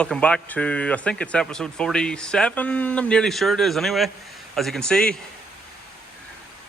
welcome back to, I think it's episode 47, I'm nearly sure it is anyway. As you can see,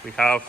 we have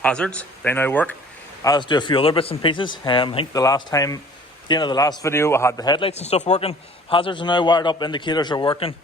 hazards, they now work, as do a few other bits and pieces. I think the last time, at the end of the last video, I had the headlights and stuff working. Hazards are now wired up, indicators are working.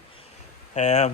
I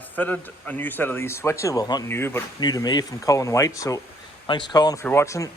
fitted a new set of these switches, well not new, but new to me, from Colin White, so thanks Colin if you're watching.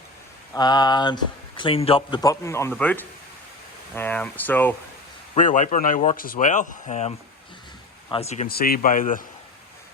And cleaned up the button on the boot. So rear wiper now works as well, as you can see by the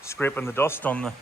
scraping the dust on the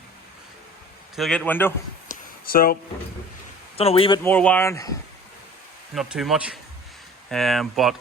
tailgate window. So done a wee bit more wiring, not too much, but I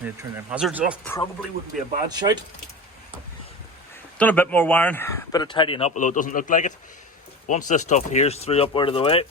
need to turn them hazards off, probably wouldn't be a bad shout. Done a bit more wiring, a bit of tidying up, although it doesn't look like it. Once this stuff here is through up out of the way,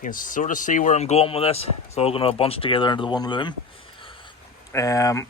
you can sort of see where I'm going with this. It's all going to bunch together into the one loom. And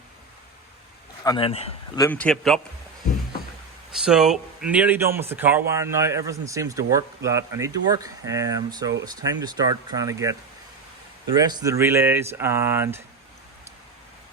then loom taped up. So nearly done with the car wiring now. Everything seems to work that I need to work. So it's time to start trying to get the rest of the relays and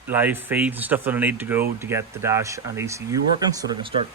live feeds and stuff that I need to go to get the dash and ECU working, so that I can start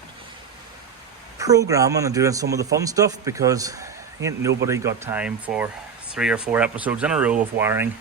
programming and doing some of the fun stuff, because ain't nobody got time for 3 or 4 episodes in a row of wiring.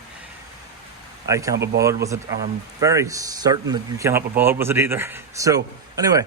I can't be bothered with it, and I'm very certain that you cannot be bothered with it either. So anyway,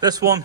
this one,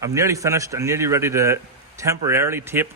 I'm nearly finished. I'm nearly ready to temporarily tape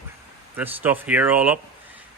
this stuff here all up.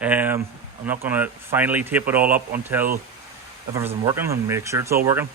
I'm not going to finally tape it all up until if everything's working and make sure it's all working,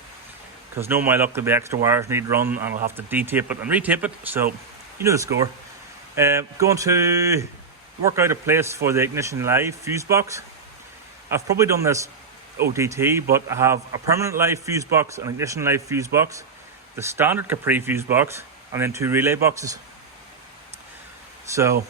because no my luck there'll be extra wires need run and I'll have to de-tape it and re-tape it. So you know the score. Going to work out a place for the Ignition Live fuse box. I've probably done this OTT, but I have a permanent live fuse box, an Ignition Live fuse box, the standard Capri fuse box, and then 2 relay boxes. So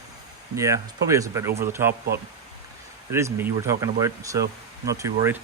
yeah, it probably is a bit over the top, but it is me we're talking about, so I'm not too worried.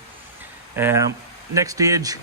Next stage,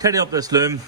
tidy up this loom,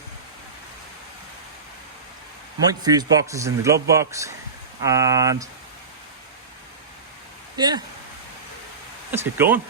mount fuse boxes in the glove box, and yeah, let's get going.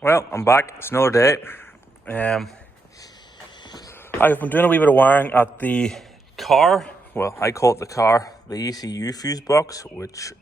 Well, I'm back. It's another day. I've been doing a wee bit of wiring at the car. Well, I call it the car, the ECU fuse box, which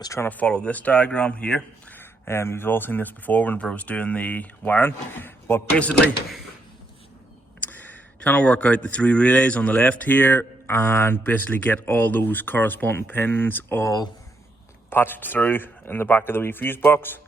is trying to follow this diagram here. You've all seen this before whenever I was doing the wiring. But basically, trying to work out the 3 relays on the left here, and basically get all those corresponding pins all patched through in the back of the wee fuse box,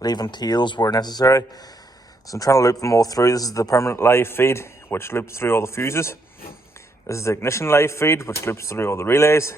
leaving tails where necessary. So I'm trying to loop them all through. This is the permanent live feed, which loops through all the fuses. This is the Ignition Live feed, which loops through all the relays.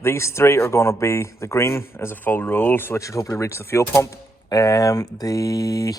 These 3 are going to be, the green is a full roll, so that should hopefully reach the fuel pump. The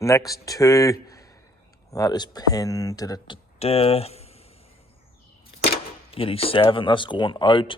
next 2, that is pin 87, that's going out.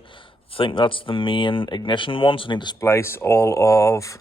I think that's the main ignition one, so I need to splice all of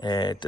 pin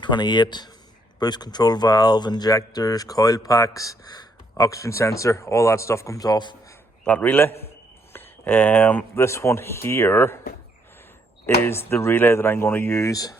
28, boost control valve, injectors, coil packs, oxygen sensor, all that stuff comes off that relay. This one here is the relay that I'm going to use,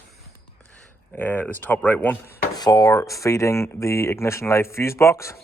this top right one, for feeding the Ignition Live fuse box.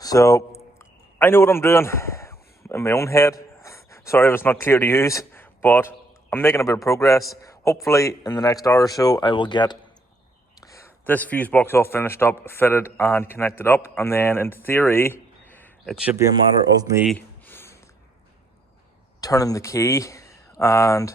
So I know what I'm doing in my own head. Sorry if it's not clear to use, but I'm making a bit of progress. Hopefully in the next hour or so I will get this fuse box all finished up, fitted and connected up, and then in theory it should be a matter of me turning the key and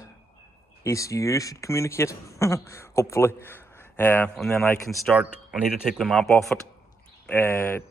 ECU should communicate, hopefully. And then I can start, I need to take the map off it and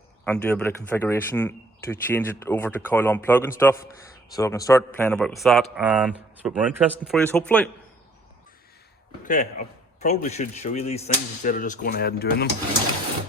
do a bit of configuration to change it over to coil on plug and stuff, so I can start playing about with that, and it's a bit more interesting for you, hopefully. Okay, I probably should show you these things instead of just going ahead and doing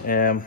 them.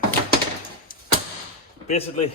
Basically,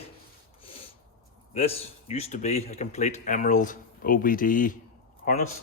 this used to be a complete emerald OBD harness.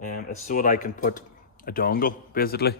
It's so that I can put a dongle basically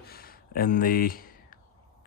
in the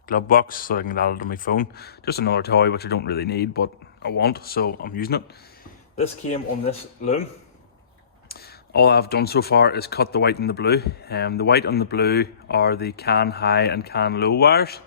glove box so I can add it to my phone. Just another toy which I don't really need, but I want, so I'm using it. This came on this loom. All I've done so far is cut the white and the blue. The white and the blue are the CAN high and CAN low wires.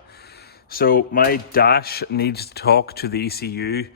So my dash needs to talk to the ECU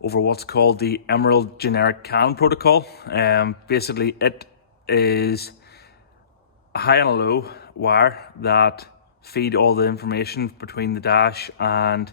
over what's called the Emerald Generic CAN protocol. Basically, it is a high and a low wire that feed all the information between the dash and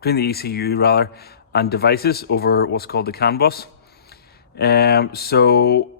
between the ECU rather and devices over what's called the CAN bus. So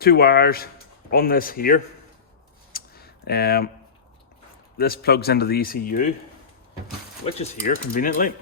2 wires on this here. This plugs into the ECU, which is here conveniently.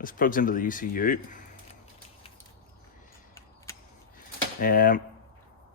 This plugs into the ECU.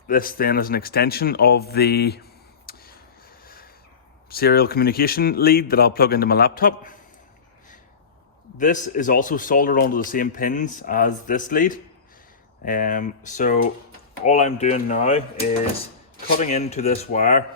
This then is an extension of the serial communication lead that I'll plug into my laptop. This is also soldered onto the same pins as this lead. So all I'm doing now is cutting into this wire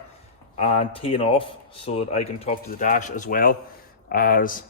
and teeing off so that I can talk to the dash as well as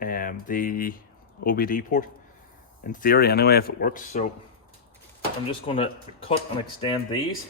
the OBD port, in theory anyway, if it works. So I'm just going to cut and extend these.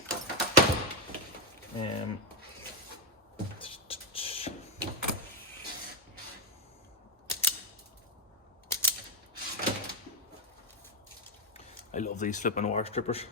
I love these flipping wire strippers.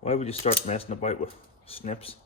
Why would you start messing about with snips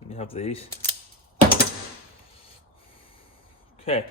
when you have these? Okay,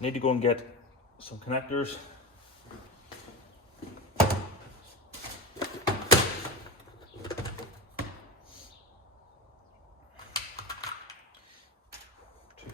need to go and get some connectors.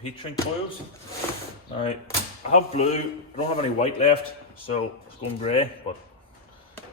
Heat shrink coils. Now, I have blue, I don't have any white left, so it's going grey, but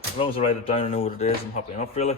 as long as I write it down and know what it is, I'm happy enough really.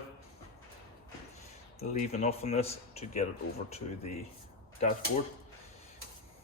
I'll leave enough on this to get it over to the dashboard.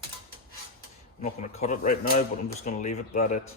I'm not going to cut it right now, but I'm just going to leave it that it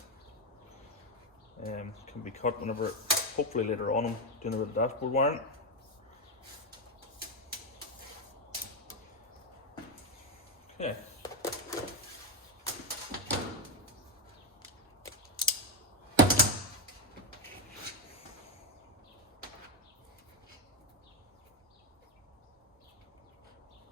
can be cut whenever, hopefully later on, I'm doing a bit of dashboard wiring. Okay.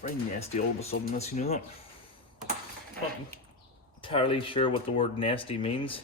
Very nasty all of a sudden, this, you know that? Not entirely sure what the word nasty means.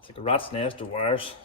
It's like a rat's nest of wires.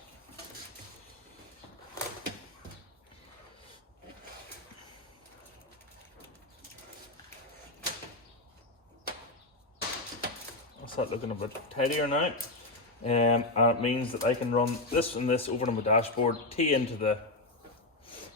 What's that looking a bit tidier now? And it means that I can run this and this over to my dashboard, tee into the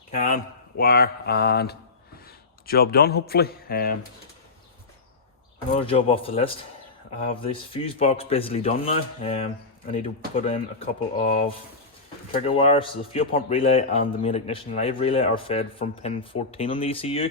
CAN wire, and job done, hopefully. Another job off the list. I have this fuse box basically done now. I need to put in a couple of trigger wires. So the fuel pump relay and the main ignition live relay are fed from pin 14 on the ECU.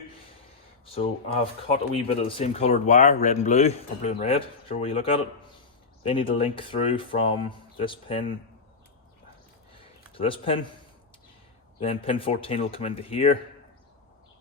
So I've cut a wee bit of the same coloured wire, red and blue, or blue and red, whichever way you look at it. They need to link through from this pin to this pin. Then pin 14 will come into here.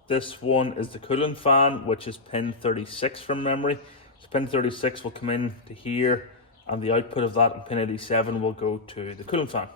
This one is the cooling fan, which is pin 36 from memory. So pin 36 will come in to here, and the output of that and pin 87 will go to the cooling fan.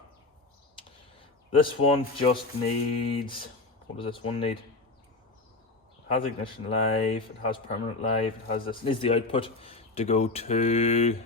This one just needs, what does this one need? It has ignition live, it has permanent live, it has this, it needs the output to go to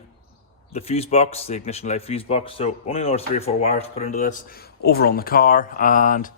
the fuse box, the ignition live fuse box. So only another 3 or 4 wires to put into this over on the car, and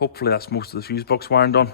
hopefully that's most of the fuse box wiring done.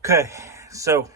Okay, so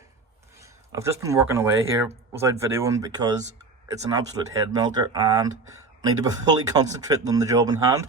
I've just been working away here without videoing because it's an absolute head melter and I need to be fully concentrating on the job in hand.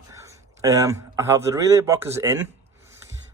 I have the relay boxes in.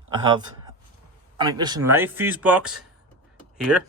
I have an ignition live fuse box here,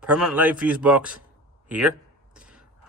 permanent live fuse box here.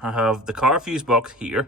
I have the car fuse box here,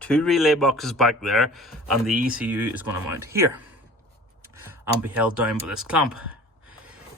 2 relay boxes back there, and the ECU is going to mount here and be held down by this clamp.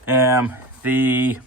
The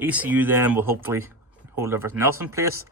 ECU then will hopefully hold everything else in place,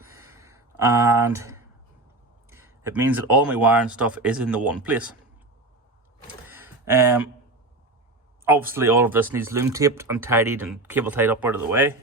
and it means that all my wiring stuff is in the one place. Obviously all of this needs loom taped and tidied and cable tied up out of the way,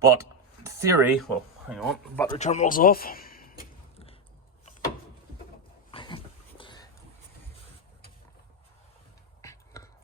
but in theory, well, hang on, battery terminal's off.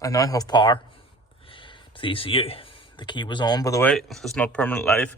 I now have power to the ECU. The key was on, by the way. It's not permanent live.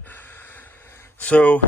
So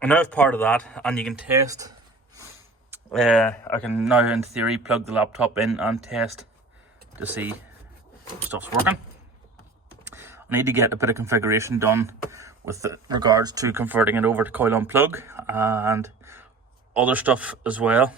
I now have power to that, and you can test. I can now, in theory, plug the laptop in and test to see if stuff's working. I need to get a bit of configuration done with regards to converting it over to coil on plug and other stuff as well.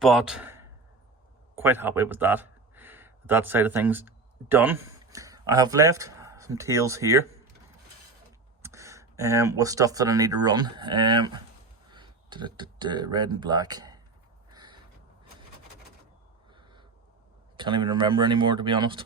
But quite happy with that side of things done. I have left some tails here with stuff that I need to run. Red and black. Can't even remember anymore, to be honest.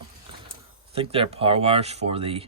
I think they're power wires for the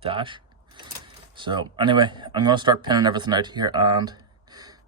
dash. So anyway, I'm going to start pinning everything out here and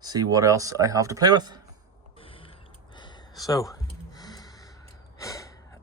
see what else I have to play with. So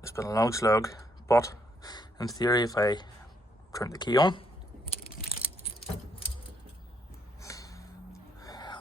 it's been a long slog, but in theory, if I turn the key on,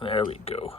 there we go.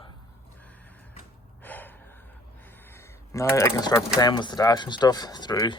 Now I can start playing with the dash and stuff through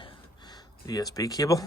the USB cable.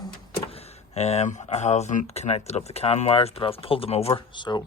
I haven't connected up the CAN wires, but I've pulled them over, so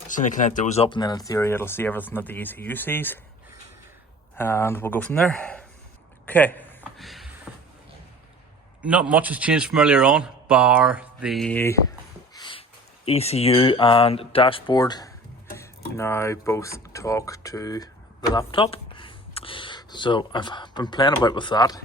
I'm just going to connect those up, and then in theory it'll see everything that the ECU sees, and we'll go from there. Okay, not much has changed from earlier on, bar the ECU and dashboard now both talk to the laptop. So I've been playing about with that.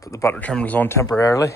Put the battery terminals on temporarily.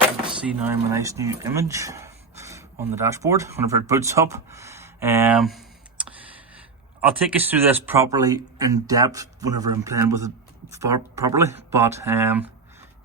You'll see now my nice new image on the dashboard whenever it boots up. I'll take you through this properly in depth whenever I'm playing with it properly, but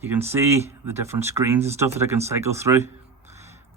you can see the different screens and stuff that I can cycle through.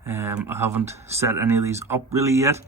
I haven't set any of these up really yet.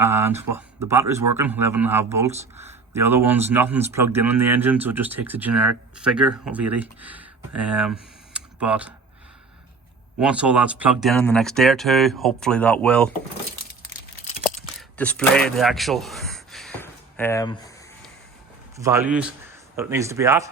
And well, the battery's working, 11.5 volts. The other ones, nothing's plugged in the engine, so it just takes a generic figure of 80. But once all that's plugged in the next day or two, hopefully that will display the actual values that it needs to be at.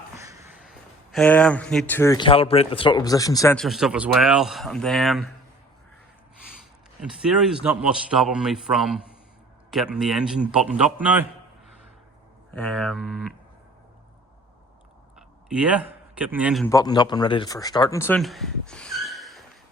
Need to calibrate the throttle position sensor and stuff as well. And then, in theory, there's not much stopping me from getting the engine buttoned up now. Yeah, getting the engine buttoned up and ready for starting soon.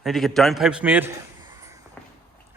Need to get downpipes made,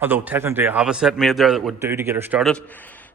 although technically I have a set made there that would do to get her started.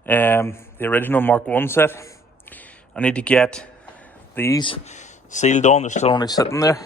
The original Mark 1 set. I need to get these sealed on, they're still only sitting there.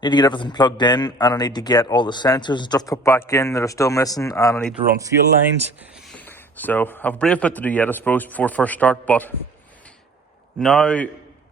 Need to get everything plugged in, and I need to get all the sensors and stuff put back in that are still missing, and I need to run fuel lines. So I've a brave bit to do yet, I suppose, before first start, but now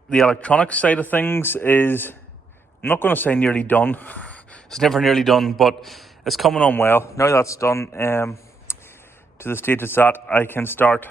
the electronics side of things is, I'm not going to say nearly done. It's never nearly done, but it's coming on well. Now that's done, to the stage it's at, I can start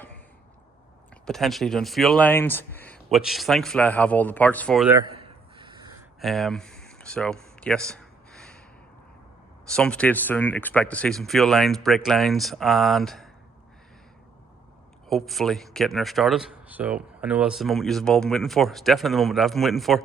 potentially doing fuel lines, which thankfully I have all the parts for there. So yes, some stage soon expect to see some fuel lines, brake lines, and hopefully getting her started. So I know that's the moment you've all been waiting for. It's definitely the moment I've been waiting for.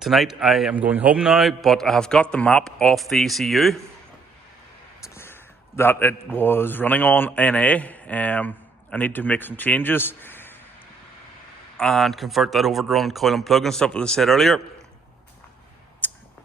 Tonight I am going home now, but I have got the map off the ECU. that it was running on NA. I need to make some changes and convert that over to coil and plug and stuff, as I said earlier.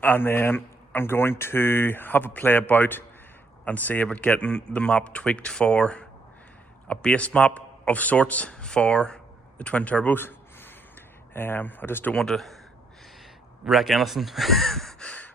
And then I'm going to have a play about and see about getting the map tweaked for a base map of sorts for the twin turbos. I just don't want to wreck anything.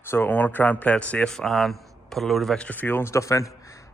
So I want to try and play it safe and put a load of extra fuel and stuff in.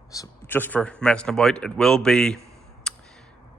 So just for messing about. It will be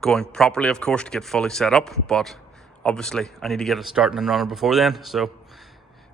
going properly, of course, to get fully set up, but obviously I need to get it starting and running before then. So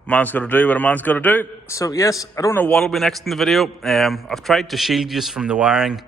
a man's got to do what a man's got to do. So yes, I don't know what will be next in the video. I've tried to shield you from the wiring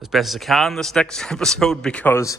as best as I can this next episode, because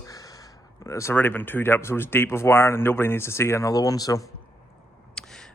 it's already been 2 episodes deep of wiring and nobody needs to see another one. So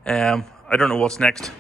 I don't know what's next.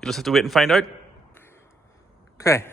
You'll just have to wait and find out. Okay,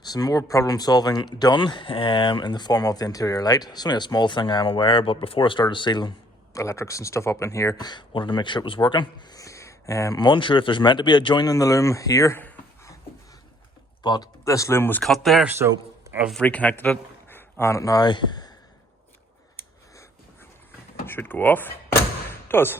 some more problem solving done in the form of the interior light. It's only a small thing, I am aware, but before I started sealing electrics and stuff up in here, wanted to make sure it was working. I'm unsure if there's meant to be a joint in the loom here, but this loom was cut there, so I've reconnected it and it now should go off. It does.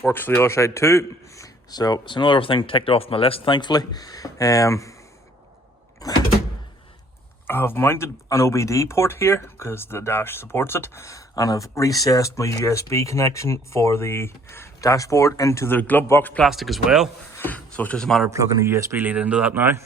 Works for the other side too. So it's another thing ticked off my list, thankfully. I've mounted an OBD port here because the dash supports it, and I've recessed my USB connection for the dashboard into the glove box plastic as well. So it's just a matter of plugging a USB lead into that now.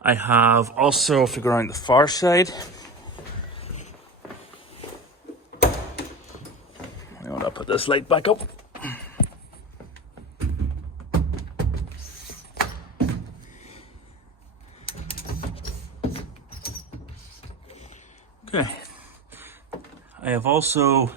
I have also figured out the far side. I want to put this light back up. Okay, I have also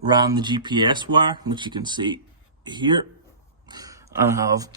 ran the GPS wire, which you can see here, and I have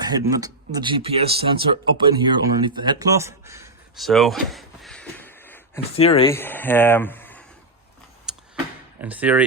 hidden the GPS sensor up in here underneath the headcloth. So in theory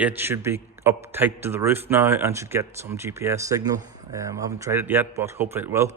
it should be up tight to the roof now and should get some GPS signal. I haven't tried it yet, but hopefully it will.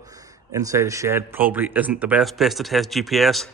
Inside a shed probably isn't the best place to test GPS.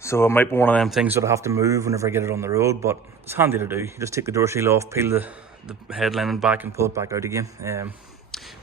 So it might be one of them things that I have to move whenever I get it on the road, but it's handy to do. You just take the door seal off, peel the head linen back and pull it back out again.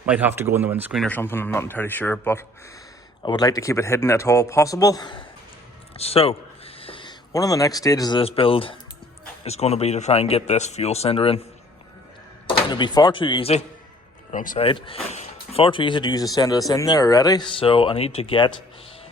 Might have to go in the windscreen or something, I'm not entirely sure, but I would like to keep it hidden at all possible. So one of the next stages of this build is going to be to try and get this fuel sender in. It'll be far too easy, wrong side, far too easy to use a sender that's in there already, so I need to get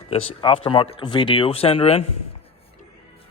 this aftermarket VDO sender in.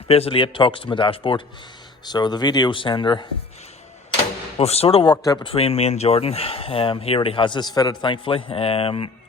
Basically it talks to my dashboard. So the VDO sender, we've sort of worked out between me and Jordan. He already has this fitted, thankfully.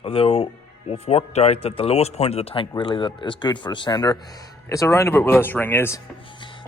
Although we've worked out that the lowest point of the tank really that is good for the sender is around about where this ring is.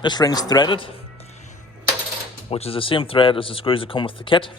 This ring's threaded, which is the same thread as the screws that come with the kit.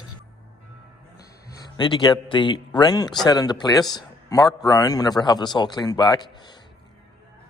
I need to get the ring set into place, marked round whenever I have this all cleaned back,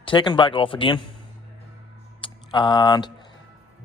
taken back off again, and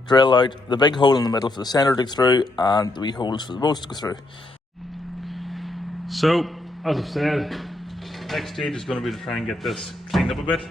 drill out the big hole in the middle for the sender to go through and the wee holes for the bolts to go through. So, as I've said, next stage is going to be to try and get this cleaned up a bit.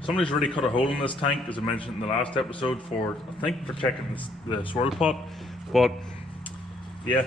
Somebody's already cut a hole in this tank, as I mentioned in the last episode, for, I think, for checking the swirl pot, but yeah,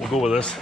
we'll go with this.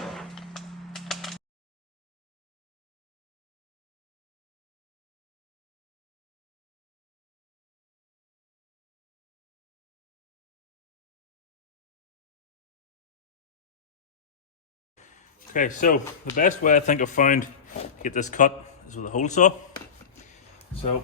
Okay, so the best way I think I've found to get this cut is with a hole saw. So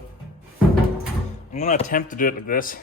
I'm going to attempt to do it like this,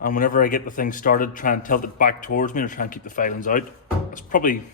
and whenever I get the thing started, try and tilt it back towards me to try and keep the filings out. It's probably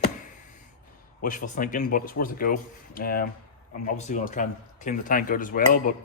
wishful thinking, but it's worth a go. I'm obviously going to try and clean the tank out as well, but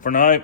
for now I'm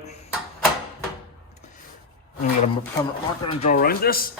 going to get a permanent marker and draw around this.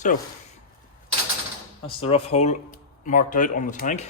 So that's the rough hole marked out on the tank.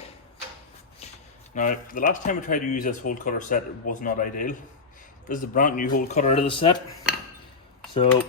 Now, the last time I tried to use this hole cutter set, it was not ideal. This is the brand new hole cutter out of the set, so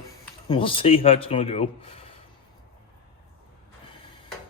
we'll see how it's going to go.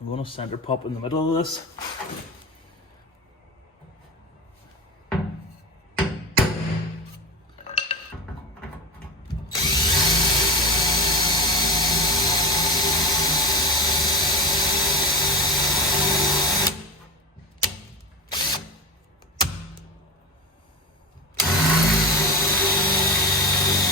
I'm going to center pop in the middle of this.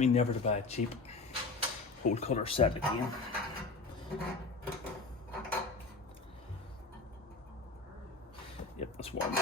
Never to buy a cheap hole cutter set again. Yep, that's one.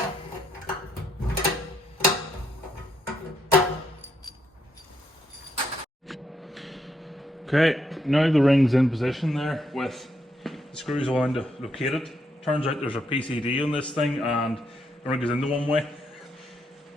Okay, now the ring's in position there with the screws on to locate it. Turns out there's a PCD on this thing and the ring goes into one way,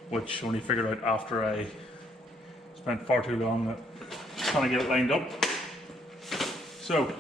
which I only figured out after I spent far too long trying to get it lined up. So,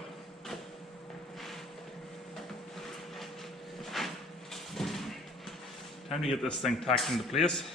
time to get this thing tacked into place.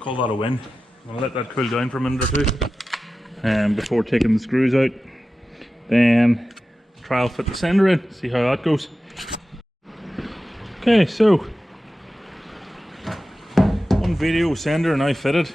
Call that a win. I'm going to let that cool down for a minute or two before taking the screws out. Then trial fit the sender in, see how that goes. Okay, so one video sender now fitted.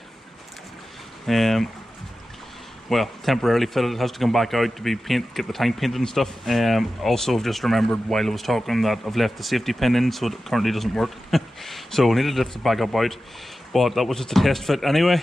Well, temporarily fitted. It has to come back out to be get the tank painted and stuff. Also, I've just remembered while I was talking that I've left the safety pin in, so it currently doesn't work. So I needed to lift it back up out. But that was just a test fit anyway.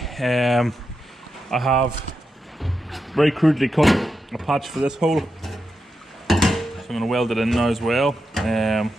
I have very crudely cut a patch for this hole, so I'm going to weld it in now as well, and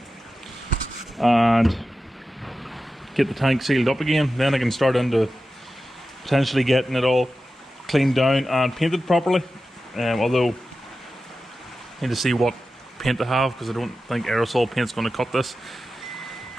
get the tank sealed up again. Then I can start into potentially getting it all cleaned down and painted properly. Although I need to see what paint I have, because I don't think aerosol paint's going to cut this.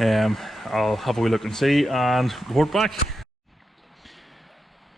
I'll have a wee look and see and report back.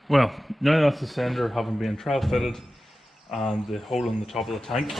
Well, now that's the sender having been trial fitted and the hole in the top of the tank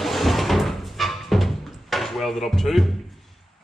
is welded up too.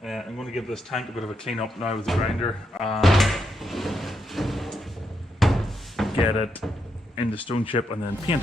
I'm going to give this tank a bit of a clean up now with the grinder and get it into stone chip and then paint.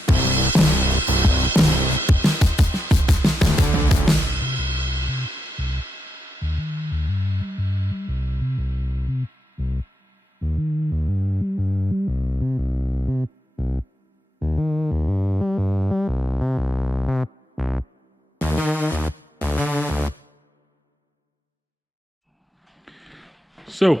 So,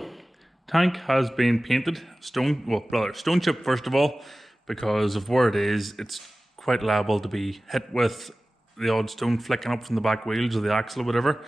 tank has been painted stone chip first of all, because of where it is. It's quite liable to be hit with the odd stone flicking up from the back wheels or the axle or whatever.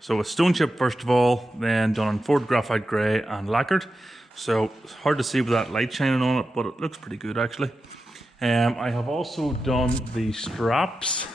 So it's stone chip first of all, then done in Ford graphite grey and lacquered. So it's hard to see with that light shining on it, but it looks pretty good actually. I have also done the straps.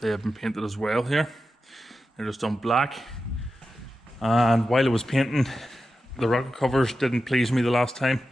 They have been painted as well here. They're just done black. And while I was painting, the rocker covers didn't please me the last time.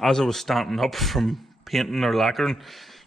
As I was standing up from painting or lacquering,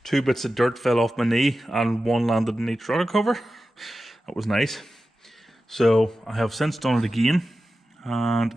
2 bits of dirt fell off my knee and 1 landed in each rocker cover. That was nice. So I have since done it again, and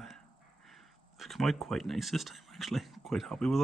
it's come out quite nice this time actually. Quite happy with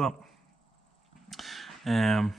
that.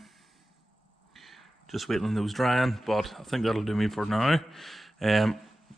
Just waiting on those drying, but I think that'll do me for now.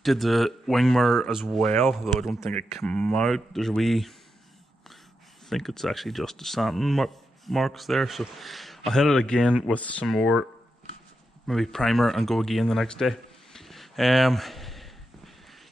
Did the wing mirror as well, though I don't think it came out. There's a wee, I think it's actually just the sanding marks there. So I'll hit it again with some more, maybe primer, and go again the next day.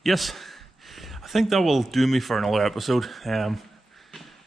Yes, I think that will do me for another episode.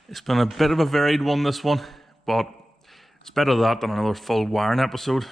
It's been a bit of a varied one, this one, but it's better that than another full wiring episode.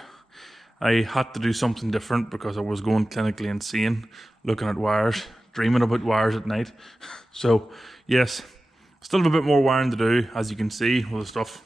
I had to do something different because I was going clinically insane, looking at wires, dreaming about wires at night. So, yes, still have a bit more wiring to do, as you can see, with the stuff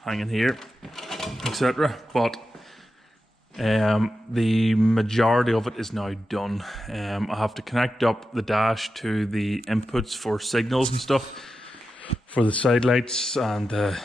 hanging here, etc. But the majority of it is now done. I have to connect up the dash to the inputs for signals and stuff, for the side lights and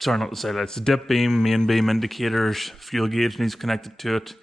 sorry, not the side lights, the dip beam, main beam indicators, fuel gauge needs connected to it,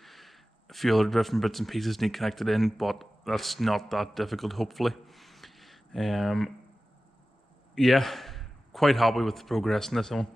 a few other different bits and pieces need connected in, but that's not that difficult, hopefully. Yeah, quite happy with the progress in this one.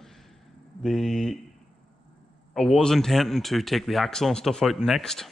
I was intending to take the axle and stuff out next,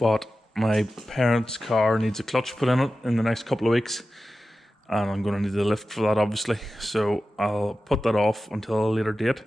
but my parents' car needs a clutch put in it in the next couple of weeks, and I'm going to need the lift for that obviously, so I'll put that off until a later date.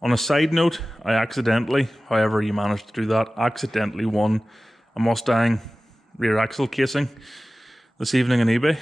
On a side note, I accidentally, however you managed to do that, accidentally won a Mustang rear axle casing this evening on eBay.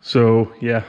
So yeah,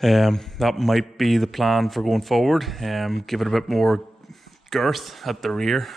that might be the plan for going forward. Give it a bit more girth at the rear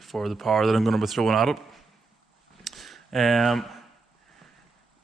for the power that I'm going to be throwing at it.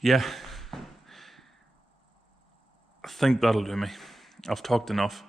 Yeah, I think that'll do me. I've talked enough.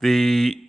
The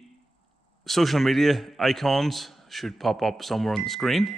social media icons should pop up somewhere on the screen.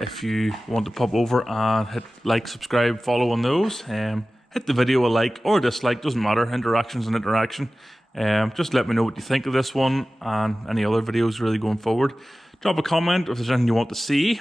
If you want to pop over and hit like, subscribe, follow on those. Hit the video a like or a dislike, doesn't matter. Interaction's an interaction. Just let me know what you think of this one and any other videos really going forward. Drop a comment if there's anything you want to see.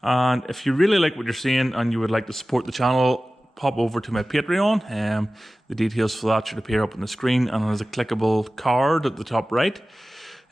And if you really like what you're seeing and you would like to support the channel, pop over to my Patreon. The details for that should appear up on the screen, and there's a clickable card at the top right.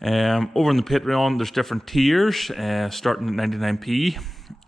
Over in the Patreon, there's different tiers, starting at 99p,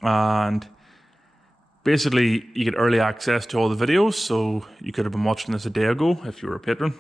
and basically you get early access to all the videos, so you could have been watching this a day ago if you were a patron.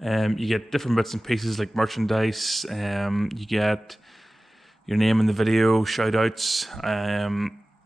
You get different bits and pieces like merchandise, you get your name in the video, shout outs,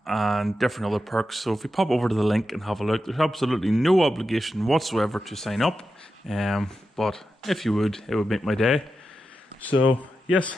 and different other perks. So if you pop over to the link and have a look, there's absolutely no obligation whatsoever to sign up, but if you would, it would make my day. So yes,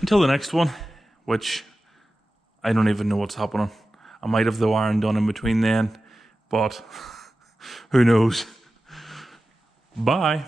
until the next one, which I don't even know what's happening. I might have the wiring done in between then, but who knows. Bye.